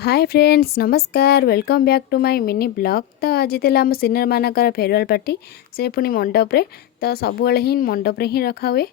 हाय friends नमस्कार welcome back to my mini blog. तो आज आम सिनियर मानकर फेयरवेल पार्टी से पुणी मंडप रे तो सब ही मंडप रे ही रखा हुए।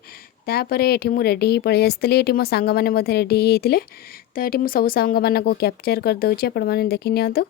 तापर ये मुझे रेडी पलि आसती ये मो सांग मैंने रेडी होते तो ये मुझे सब सांग मान को कैप्चर कर दूची आपण मैंने देखी नियंतु।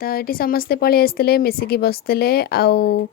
तो ये समस्ते पलि आसते मिसिकी बसते आउ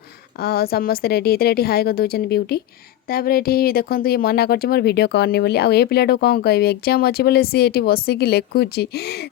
समस्ते रेडी होते ये हाई कर दूसरी ब्यूटी। तापर ये देखो ये मना कर मोर वीडियो करनी बोली आउ ये पिलाटू कौन कह एग्जाम अच्छी बोले सी ये बसिक लिखुची।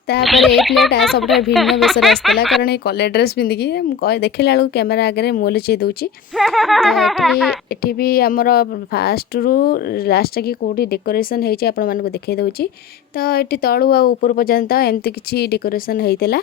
तापर ये पिलाटा सब भिन्न बेस आसला कारण ये कलर ड्रेस पिंधिकी देखला बेलू कैमेरा आगे मुँह लुचेई दूची। तो ये भी आमर फास्ट रु लास्ट कि कौटी डेकोरेशन होती आपण मानक देखई दूची। तो ये तलू आ ऊपर पर्यंत एमती किसी डेकोरेशन होता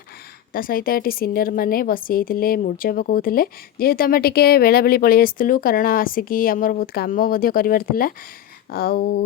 ता सहित ये सीनियर मैंने बसी मूर्ज पकाउले जेहेतु आम टे बेला बेली पलि आसलु कारण आसिकी आमर बहुत कम करार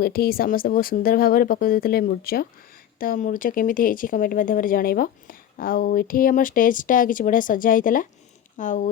आठी समस्त बहुत सुंदर भाव में पकई देते मूर्ज। तो मूर्ज केमी कमेंट माध्यम जनइब आठी आम स्टेजटा कि बढ़िया सजा होता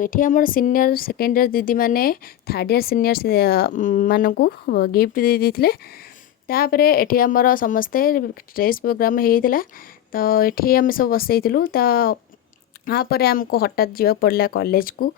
आठी आम सीनियर सेकेंड ईयर दीदी मैंने थर्ड ईयर सीनियर मानू गिफ्ट दे देते। तापर ये आमर समस्ते स्टेज प्रोग्राम होता तो ये आम सब बसईलु। तो यापर आमको हठात जावाक पड़ा कॉलेज को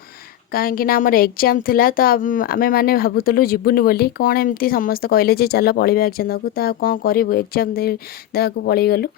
कहीं आमर एग्जाम थिला तो आमे माने भावुलु जीवनी बोली कौन एमती समस्त कहले चल पढ़ा एग्जाम को तो कौन करूँ एग्जाम देवाक पलैगलु।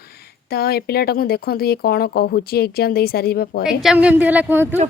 तो ये पिलाटा को देखो ये कौन कहूँ एग्जाम दे सारे एग्जाम केमती है कहतु।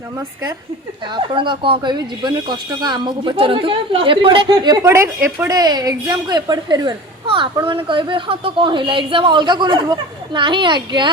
नमस्कार आपण कौन कह जीवन में कष्ट कौन आमको पचारतु एपटे एपटे एग्जाम को एपटे फेरवेल हाँ आपण मैंने कहे हाँ तो कौन है एग्जाम अलग कौन थो ना आज्ञा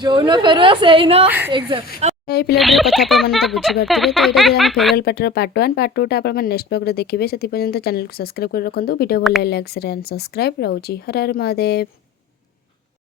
जो न फेरवेल से ही न एग्जाम ये पिलाटर कथा आपने तो बुझीपारे। तो ये फेयरवेल पार्टी पार्ट 1 पार्ट 2 टा नेक्स्ट ब्लॉग देखिए से पर्यंत चैनल को सब्सक्राइब कर रखुद। वीडियो भल लाइक शेयर एंड सब्सक्राइब रोची। हर हर महादेव।